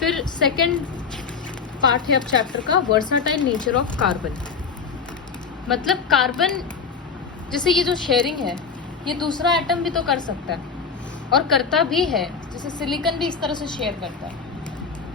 फिर second part है अब चैप्टर का, वर्साटाइल नेचर ऑफ कार्बन। मतलब कार्बन, जैसे ये जो शेयरिंग है, ये दूसरा एटम भी तो कर सकता है और करता भी है, जैसे सिलिकॉन भी इस तरह से शेयर करता है।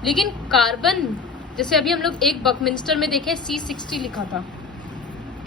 लेकिन कार्बन, जैसे अभी हम लोग एक बकमिंस्टर में देखे C60 लिखा था,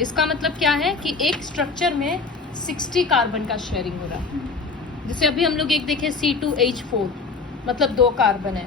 इसका मतलब क्या है कि एक स्ट्रक्चर में 60 कार्बन का शेयरिंग हो रहा है। जैसे अभी हम लोग एक देखे C2H4, मतलब 2 कार्बन है।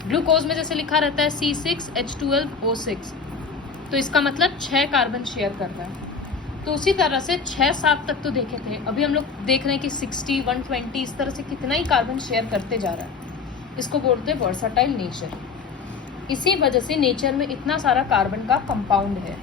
ग्लूकोज में जैसे लिखा रहता है C6H12O6, तो इसका मतलब 6 कार्बन शेयर कर रहा है। तो उसी तरह से 6-7 तक तो देखे थे, अभी हम लोग देख रहे हैं कि 60, 120 इस तरह से कितना ही कार्बन शेयर करते जा रहा है। इसको बोलते हैं वर्साटाइल नेचर। इसी वजह से नेचर में इतना सारा कार्बन का कंपाउंड है,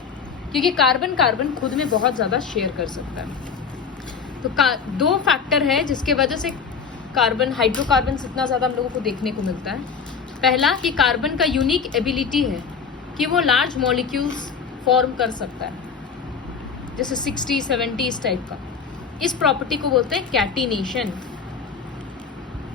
क्योंकि कार्बन खुद में बहुत ज़्यादा शेयर कर सकता है। तो 2 फैक्टर है जिसके वजह से कार्बन, हाइड्रोकार्बन इतना ज़्यादा हम लोगों को देखने को मिलता है। पहला कि कार्बन का यूनिक एबिलिटी है कि वो लार्ज मॉलिक्यूल्स फॉर्म कर सकता है, जैसे 60-70 इस टाइप का। इस प्रॉपर्टी को बोलते हैं कैटिनेशन।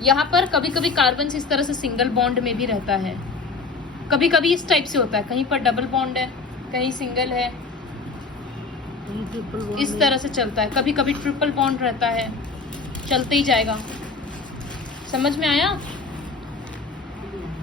यहाँ पर कभी कभी कार्बन इस तरह से सिंगल बॉन्ड में भी रहता है, कभी कभी इस टाइप से होता है, कहीं पर डबल बॉन्ड है, कहीं सिंगल है, इस तरह से चलता है। कभी कभी ट्रिपल बॉन्ड रहता है, चलते ही जाएगा। समझ में आया?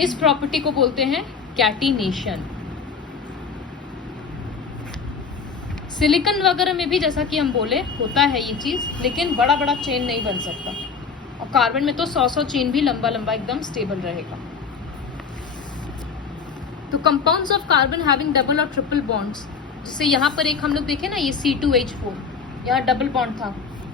इस प्रॉपर्टी को बोलते हैं कैटिनेशन। सिलिकॉन वगैरह में भी जैसा कि हम बोले होता है ये चीज, लेकिन बड़ा बड़ा चेन नहीं बन सकता, और कार्बन में तो 100 चेन भी लंबा लंबा एकदम स्टेबल रहेगा। तो compounds of carbon having double और ट्रिपल बॉन्ड्स, जैसे यहाँ पर एक हम लोग देखें ना, ये C2H4, यहाँ डबल बॉन्ड था,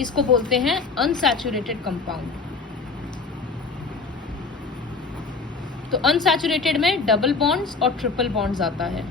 इसको बोलते हैं अनसैचुरेटेड कंपाउंड। तो अनसैचुरेटेड में डबल बॉन्ड्स और ट्रिपल बॉन्ड्स आता है।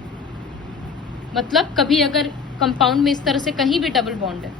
मतलब कभी अगर कंपाउंड में इस तरह से कहीं भी डबल बॉन्ड है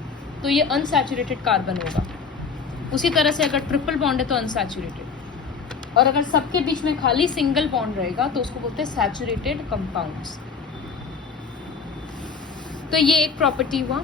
तो ये अनसैचुरेटेड कार्बन होगा। उसी तरह से अगर ट्रिपल बॉन्ड है तो अनसैचुरेटेड, और अगर सबके बीच में खाली सिंगल बॉन्ड रहेगा तो उसको बोलते हैं सैचुरेटेड कंपाउंड्स। तो ये एक प्रॉपर्टी हुआ।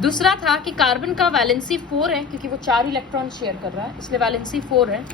दूसरा था कि कार्बन का वैलेंसी 4 है, क्योंकि वो 4 इलेक्ट्रॉन शेयर कर रहा है, इसलिए वैलेंसी 4 है।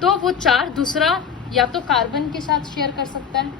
तो वो 4 दूसरा या तो कार्बन के साथ शेयर कर सकता है,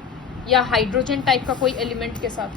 या हाइड्रोजन टाइप का कोई एलिमेंट के साथ,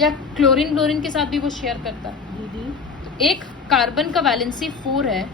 या क्लोरीन के साथ भी वो शेयर करता है। तो एक कार्बन का वैलेंसी 4 है,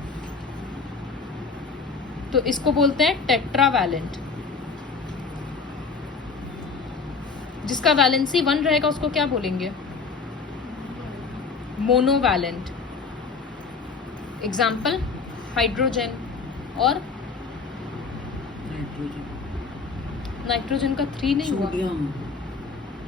तो इसको बोलते हैं टेट्रावैलेंट। जिसका वैलेंसी 1 रहेगा उसको क्या बोलेंगे? मोनोवैलेंट। एग्जाम्पल हाइड्रोजन और नाइट्रोजन का 3 नहीं हुआ,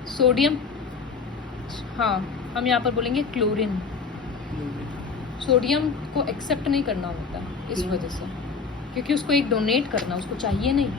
सोडियम। हाँ, हम यहाँ पर बोलेंगे क्लोरीन। सोडियम को एक्सेप्ट नहीं करना होता इस वजह से, क्योंकि उसको एक डोनेट करना, उसको चाहिए नहीं,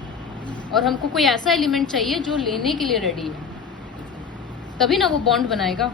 और हमको कोई ऐसा एलिमेंट चाहिए जो लेने के लिए रेडी है, तभी ना वो बॉन्ड बनाएगा।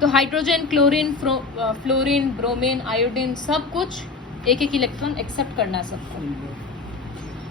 तो hydrogen, chlorine, fluorine, bromine, iodine, सब कुछ एक एक इलेक्ट्रॉन एक्सेप्ट करना है सबको।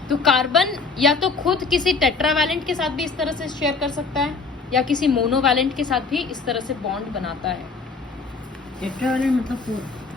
तो कार्बन या तो खुद किसी टेट्रावैलेंट के साथ भी इस तरह से शेयर कर सकता है, या किसी मोनोवैलेंट के साथ भी इस तरह से बॉन्ड बनाता है।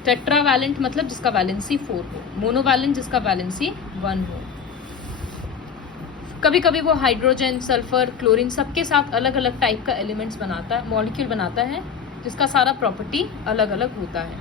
टेट्रावैलेंट मतलब जिसका वैलेंसी 4 हो, मोनोवैलेंट जिसका वैलेंसी 1 हो। कभी कभी वो हाइड्रोजन, सल्फर, क्लोरीन सबके साथ अलग अलग टाइप का एलिमेंट्स बनाता है, मॉलिक्यूल बनाता है, जिसका सारा प्रॉपर्टी अलग अलग होता है।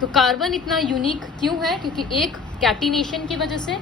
तो कार्बन इतना यूनिक क्यों है? क्योंकि एक कैटिनेशन की वजह से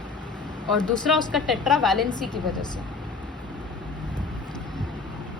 और दूसरा उसका टेट्रावैलेंसी की वजह से।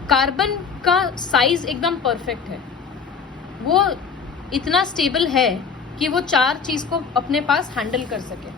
कार्बन का साइज एकदम परफेक्ट है, वो इतना स्टेबल है कि वो 4 चीज को अपने पास हैंडल कर सके।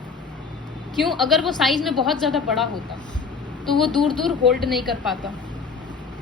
क्यों? अगर वो साइज में बहुत ज़्यादा बड़ा होता तो वो दूर दूर होल्ड नहीं कर पाता,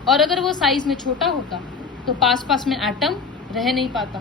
और अगर वो साइज में छोटा होता तो पास पास में एटम रह नहीं पाता।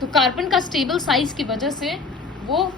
तो कार्बन का स्टेबल साइज की वजह से वो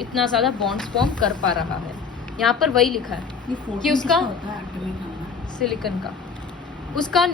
इतना ज़्यादा बॉन्ड्स फॉर्म कर पा रहा है। यहाँ पर वही लिखा है कि उसका सिलिकॉन का उसका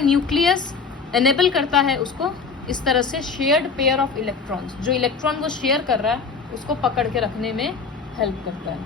न्यूक्लियस एनेबल करता है उसको इस तरह से शेयर्ड पेयर ऑफ इलेक्ट्रॉन्स, जो इलेक्ट्रॉन वो शेयर कर रहा है उसको पकड़ के रखने में हेल्प करता है।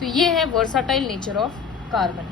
तो ये है वर्साटाइल नेचर ऑफ कार्बन।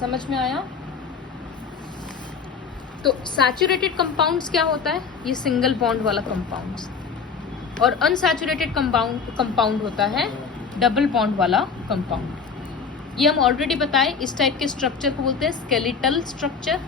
समझ में आया? तो सैचुरेटेड कंपाउंड्स क्या होता है? ये सिंगल बॉन्ड वाला कंपाउंड्स। और अनसैचुरेटेड कंपाउंड होता है डबल बॉन्ड वाला कंपाउंड। ये हम ऑलरेडी बताए, इस टाइप के स्ट्रक्चर को बोलते हैं स्केलेटल स्ट्रक्चर,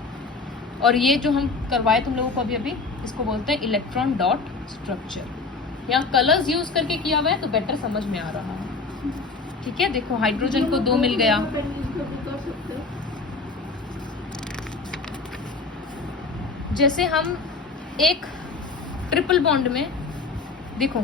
और ये जो हम करवाए तुम लोगों को अभी अभी, इसको बोलते हैं इलेक्ट्रॉन डॉट स्ट्रक्चर। यहाँ कलर्स यूज करके किया हुआ है तो बेटर समझ में आ रहा है। ठीक है, देखो हाइड्रोजन को 2 मिल गया, जैसे हम एक ट्रिपल बॉन्ड में देखो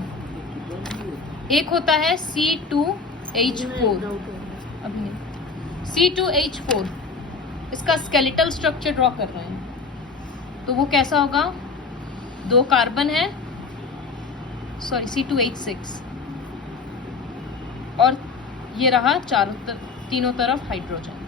एक होता है C2H4, अभी नहीं, C2H4, इसका स्केलेटल स्ट्रक्चर ड्रॉ कर रहे हैं तो वो कैसा होगा, 2 कार्बन है, सॉरी C2H6, और ये रहा तीनों तरफ हाइड्रोजन।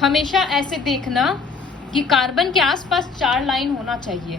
हमेशा ऐसे देखना कि कार्बन के आसपास 4 लाइन होना चाहिए,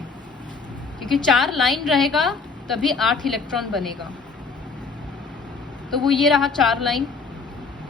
क्योंकि 4 लाइन रहेगा तभी 8 इलेक्ट्रॉन बनेगा। तो वो ये रहा 4 लाइन,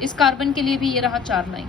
इस कार्बन के लिए भी ये रहा 4 लाइन,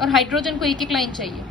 और हाइड्रोजन को 1-1 लाइन चाहिए।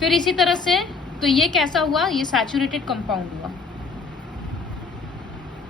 फिर इसी तरह से तो ये कैसा हुआ, ये सैचुरेटेड कंपाउंड हुआ,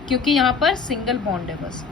क्योंकि यहाँ पर सिंगल बॉन्ड है बस।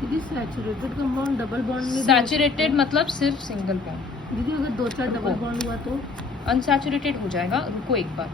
दीदी सैचुरेटेड कंपाउंड डबल बॉन्ड में, सैचुरेटेड मतलब सिर्फ सिंगल बॉन्ड। दीदी अगर 2-4 डबल बॉन्ड हुआ तो अनसैचुरेटेड हो जाएगा। रुको एक बार,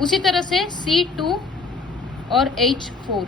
उसी तरह से C2 और H4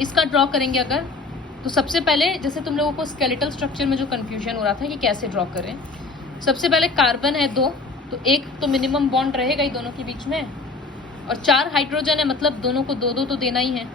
इसका ड्रॉ करेंगे अगर, तो सबसे पहले जैसे तुम लोगों को स्केलेटल स्ट्रक्चर में जो कंफ्यूजन हो रहा था कि कैसे ड्रॉ करें, सबसे पहले कार्बन है 2, तो एक तो मिनिमम बॉन्ड रहेगा ही दोनों के बीच में, और 4 हाइड्रोजन है, मतलब दोनों को 2-2 तो देना ही है।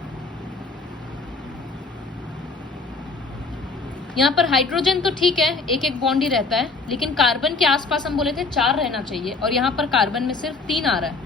यहाँ पर हाइड्रोजन तो ठीक है 1-1 बॉन्ड ही रहता है, लेकिन कार्बन के आसपास हम बोले थे 4 रहना चाहिए, और यहाँ पर कार्बन में सिर्फ 3 आ रहा है,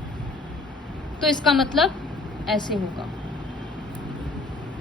तो इसका मतलब ऐसे होगा,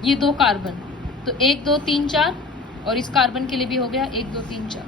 ये 2 कार्बन, तो 1 2 3 4, और इस कार्बन के लिए भी हो गया 1 2 3 4,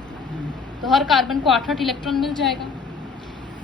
तो हर कार्बन को 8-8 इलेक्ट्रॉन मिल जाएगा।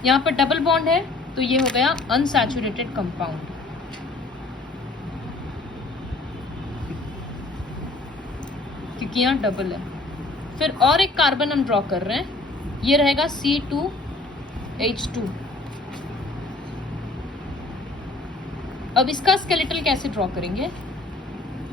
यहाँ पर डबल बॉन्ड है तो ये हो गया अनसैचुरेटेड कंपाउंड, क्योंकि यहाँ डबल है। फिर और एक कार्बन हम ड्रॉ कर रहे हैं, ये रहेगा C2H2। अब इसका स्केलेटल कैसे ड्रॉ करेंगे,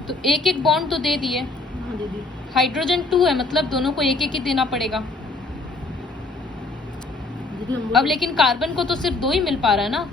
तो 1-1 बॉन्ड तो दे दिए, हाइड्रोजन 2 है, मतलब दोनों को 1-1 ही देना पड़ेगा। अब लेकिन कार्बन को तो सिर्फ 2 ही मिल पा रहा है ना,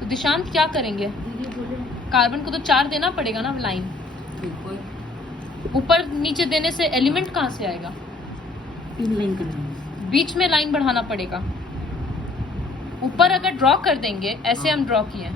तो दिशांत क्या करेंगे, कार्बन को तो 4 देना पड़ेगा ना लाइन, ऊपर नीचे देने से एलिमेंट कहाँ से आएगा, 3 लाइन करना, बीच में लाइन बढ़ाना पड़ेगा। ऊपर अगर ड्रॉ कर देंगे, ऐसे हम ड्रॉ किए,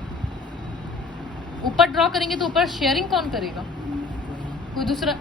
ऊपर ड्रॉ करेंगे तो ऊपर शेयरिंग कौन करेगा, कोई दूसरा,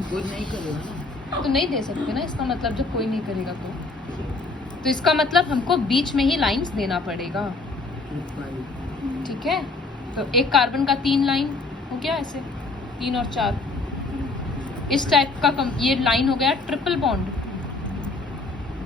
कोई नहीं करेगा ना, तो नहीं दे सकते ना, इसका मतलब जब कोई नहीं करेगा तो इसका मतलब हमको बीच में ही लाइंस देना पड़ेगा। ठीक है, तो एक कार्बन का 3 लाइन हो गया, ऐसे 3 और 4 इस टाइप का ये लाइन हो गया ट्रिपल बॉन्ड।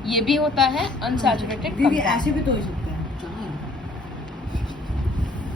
ये भी होता है अनसैचुरेटेड कंपाउंड। ऐसे भी तो हो सकता है।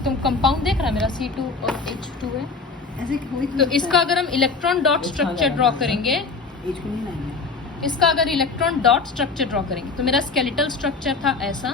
तुम कंपाउंड देख रहा है मेरा C2 और H2 है, ऐसे तो इसका अगर हम इलेक्ट्रॉन डॉट स्ट्रक्चर ड्रॉ करेंगे, इसका अगर इलेक्ट्रॉन डॉट स्ट्रक्चर ड्रॉ करेंगे, तो मेरा स्केलेटल स्ट्रक्चर था ऐसा,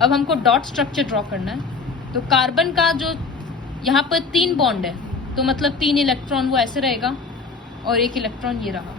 अब हमको डॉट स्ट्रक्चर ड्रॉ करना है। तो कार्बन का जो यहाँ पर 3 बॉन्ड है, तो मतलब 3 इलेक्ट्रॉन वो ऐसे रहेगा, और 1 इलेक्ट्रॉन ये रहा।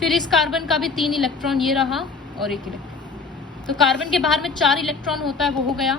फिर इस कार्बन का भी 3 इलेक्ट्रॉन ये रहा, और 1 इलेक्ट्रॉन, तो कार्बन के बाहर में 4 इलेक्ट्रॉन होता है, वो हो गया।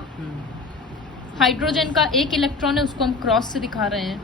हाइड्रोजन का 1 इलेक्ट्रॉन है, उसको हम क्रॉस से दिखा रहे हैं,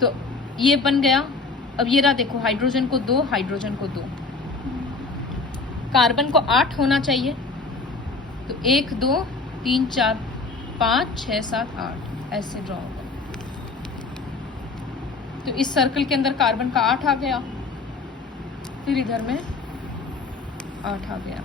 तो ये बन गया। अब ये रहा, देखो हाइड्रोजन को 2, हाइड्रोजन को 2, कार्बन को 8 होना चाहिए, तो 1 2 3 4 5 6 7 8 ऐसे ड्रॉ होगा। तो इस सर्कल के अंदर कार्बन का 8 आ गया, फिर इधर में 8 आ गया।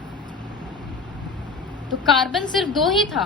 तो कार्बन सिर्फ 2 ही था,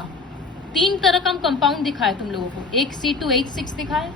3 तरह का हम कंपाउंड दिखाए तुम लोगों को, एक C2H6 दिखाए,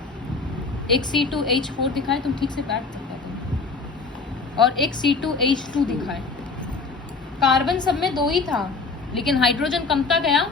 एक C2H4 दिखाए, तुम ठीक से बैठ सकते तुम, और एक C2H2 दिखाए। कार्बन सब में 2 ही था, लेकिन हाइड्रोजन कमता गया,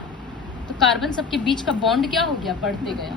तो कार्बन सबके बीच का बॉन्ड क्या हो गया, बढ़ते गया।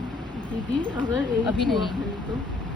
दीदी अगर अभी नहीं,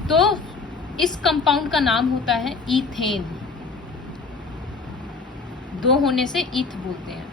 तो इस कंपाउंड का नाम होता है ईथेन। दो होने से ईथ बोलते हैं।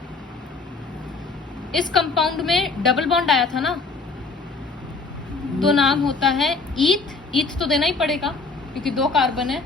इस कंपाउंड में डबल बॉन्ड आया था ना, तो नाम होता है ईथ। ईथ तो देना ही पड़ेगा क्योंकि दो कार्बन है।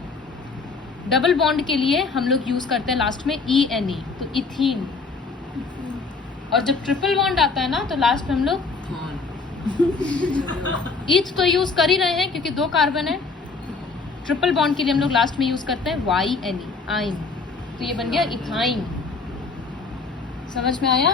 डबल बॉन्ड के लिए हम लोग यूज करते हैं लास्ट में ENE, तो इथीन। और जब ट्रिपल बॉन्ड आता है ना, तो लास्ट में हम लोग ईथ तो यूज कर ही रहे हैं क्योंकि दो कार्बन है। ट्रिपल बॉन्ड के लिए हम लोग लास्ट में यूज करते हैं YNE, आइन। तो ये बन गया इथाइन। समझ में आया?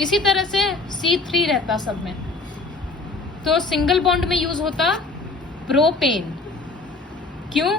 इसी तरह से C3 रहता सब में, तो सिंगल बॉन्ड में यूज होता प्रोपेन। क्यों?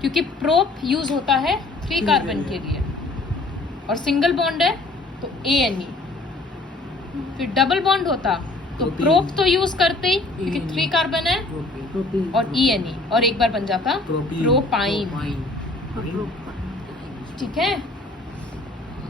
क्योंकि प्रोप यूज होता है 3 कार्बन के लिए, और सिंगल बॉन्ड है तो ANE। फिर डबल बॉन्ड होता तो प्रोप तो यूज करते ही क्योंकि 3 कार्बन है, और ENE, और एक बार बन जाता प्रोपाइन। ठीक है?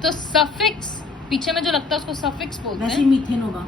तो सफिक्स पीछे में जो लगता है उसको सफिक्स बोलते हैं। मीथेन होगा।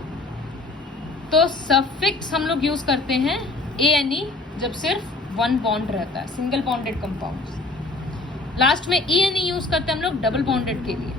तो सफिक्स हम लोग यूज करते हैं ANE जब सिर्फ 1 बॉन्ड रहता है, सिंगल बॉन्डेड कंपाउंड। लास्ट में ENE यूज करते हैं हम लोग डबल बॉन्डेड के लिए,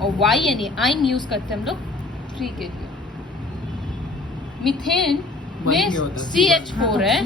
और YNE, आइन यूज करते हैं हम लोग 3 के लिए। मीथेन में CH4 है।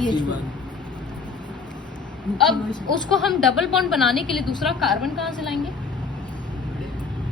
अब उसको हम डबल बॉन्ड बनाने के लिए दूसरा कार्बन कहाँ से लाएंगे?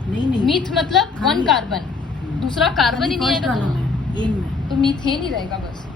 नहीं मीथ मतलब 1 कार्बन, दूसरा कार्बन ही नहीं आएगा में तो मीथेन ही रहेगा बस।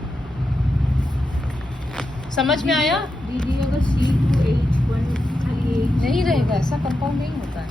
समझ में आया? दीदी अगर C2H1 खाली नहीं रहेगा, ऐसा कंपाउंड नहीं होता है।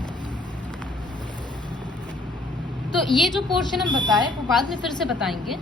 तो ये जो पोर्शन हम बताए वो बाद में फिर से बताएंगे।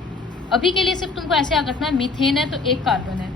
अभी के लिए सिर्फ तुमको ऐसे याद रखना है, मीथेन है तो 1 कार्बन है,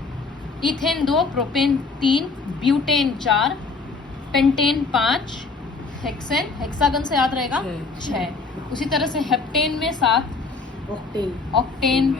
ethane 2, propane 3, butane 4, pentane 5, hexane, hexagon से याद रहेगा 6। उसी तरह से हेप्टेन में 7, ऑक्टेन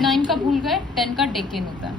9 का भूल गए, 10 का डेकेन होता है।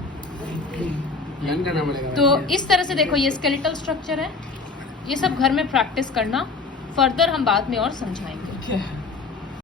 तो इस तरह से देखो ये स्केलेटल स्ट्रक्चर है। ये सब घर में प्रैक्टिस करना, फर्दर हम बाद में और समझाएंगे।